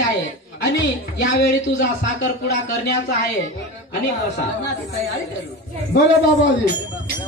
झालेली आहे आणि यावेळी तुझा साखरपुडा करण्याचा आहे आणि बसा. बरं बाबाजी,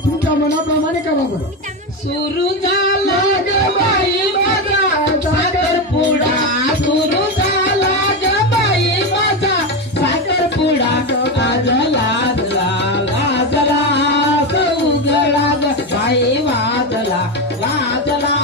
तुमच्या मनाप्रमाणे करा बरं. सुरू झाला ग बाई माझा साखरपुडा, सुरू झाला ग बाई माझा साखरपुडा. आज लाजला लाजला सौगडा ग बाई, वाजला वाजला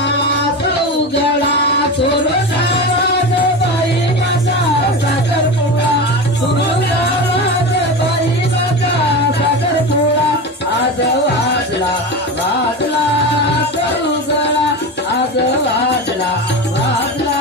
सौगडा. सुरू झाला ग बाई माझा साखरपुडा, सुरू झाला ग बाई माझा साखरपुडा. आज वाजला वाजला सौगडा, आज वाजला वाजला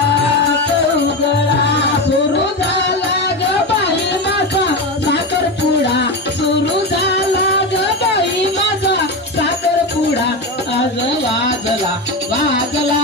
सौगडा. सुरू झाला ग बाई माझा साखरपुडा, सुरू झाला ग बाई माझा साखरपुडा. आज वाजला वाजला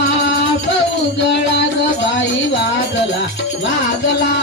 सौगडा ग बाई, वाजला वाजला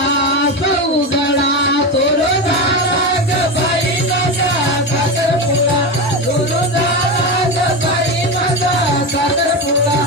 सौगडा. सुरू झाला ग बाई माझा साखरपुडा, सुरू झाला ग बाई माझा साखरपुडा.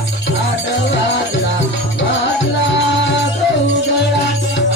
आज वाजला वाजला सौगडा,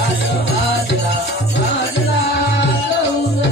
आज वाजला वाजला सौगडा.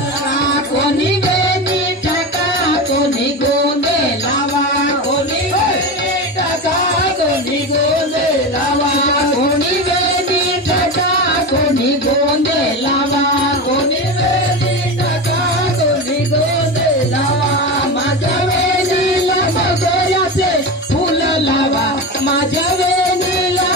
कोणी वेणी टाका, कोणी गोंदे लावा, कोणी वेणी टाका, कोणी गोंदे लावा, कोणी वेणी टाका, कोणी गोंदे लावा, कोणी वेणी टाका, कोणी गोंदे लावा. माझ्या वेणीला मोगऱ्याचे फुल लावा, माझ्या वेणीला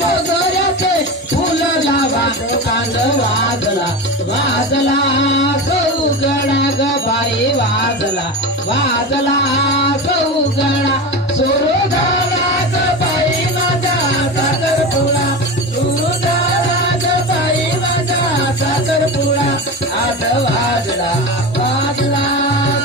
मोगऱ्याचे फुल लावा. कांद वाजला वाजला सौगडा ग बाई, वाजला वाजला सौगडा. सुरू झाला ग बाई माझा साखरपुडा, सुरू झाला ग बाई माझा साखरपुडा. आज वाजला वाजला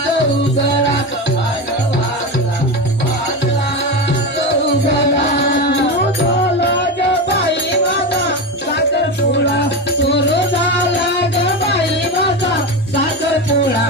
सौगडा, आज वाजला वाजला सौगडा. सुरू झाला ग बाई माझा साखरपुडा, सुरू झाला ग बाई माझा साखरपुडा.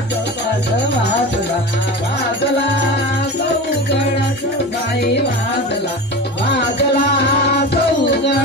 आज वाजला वाजला सौगडा ग बाई, वाजला वाजला सौगडा.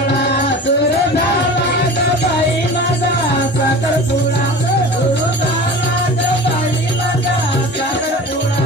सुरू झाला ग बाई माझा साखरपुडा, सुरू झाला ग बाई माझा साखरपुडा.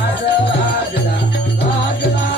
आज वाजला वाजला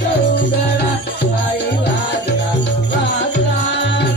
सौगडा, बाई वाजला वाजला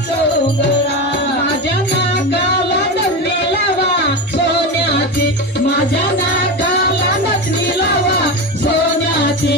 सौगडा. माझ्या नाकाला नथनी लावा सोन्याची, माझ्या नाकाला नथनी लावा सोन्याची.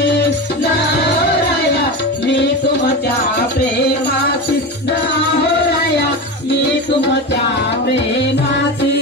नाहोराया मी तुमच्या प्रेमाची, नाहोराया मी तुमच्या प्रेमाची.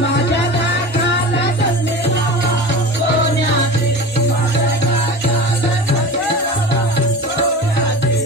माझ्या नाकाला नथनी लावा सोन्याची, माझ्या नाकाला नथनी लावा सोन्याची.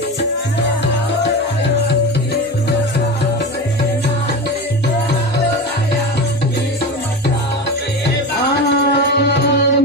नाहोराया मी तुमच्या प्रेमाची, नाहोराया मी तुमच्या प्रेमाची.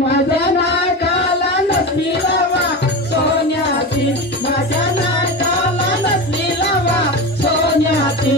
माझ्या नाकाला नथनी लावा सोन्याची, माझ्या नाकाला नथनी लावा सोन्याची.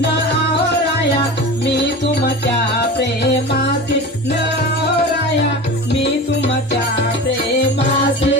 नाहोराया मी तुमच्या प्रेमाची, नाहोराया मी तुमच्या प्रेमाची.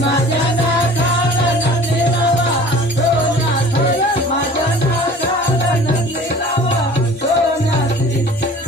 माझ्या नाकाला नथनी लावा सोन्याची, माझ्या नाकाला नथनी लावा सोन्याची.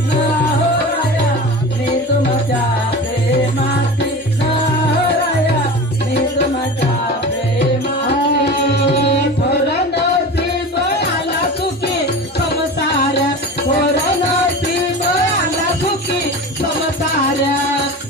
नाहोराया मी तुमच्या प्रेमाची, नाहोराया मी तुमच्या प्रेमाची. थोरं नशीब आला सुखी संसार, थोरं नशीब आला सुखी संसार.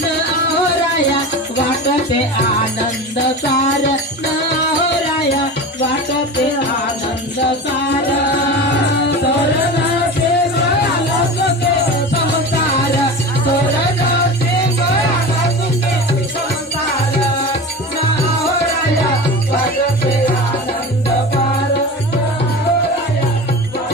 नाहोराया वाटते आनंद सार,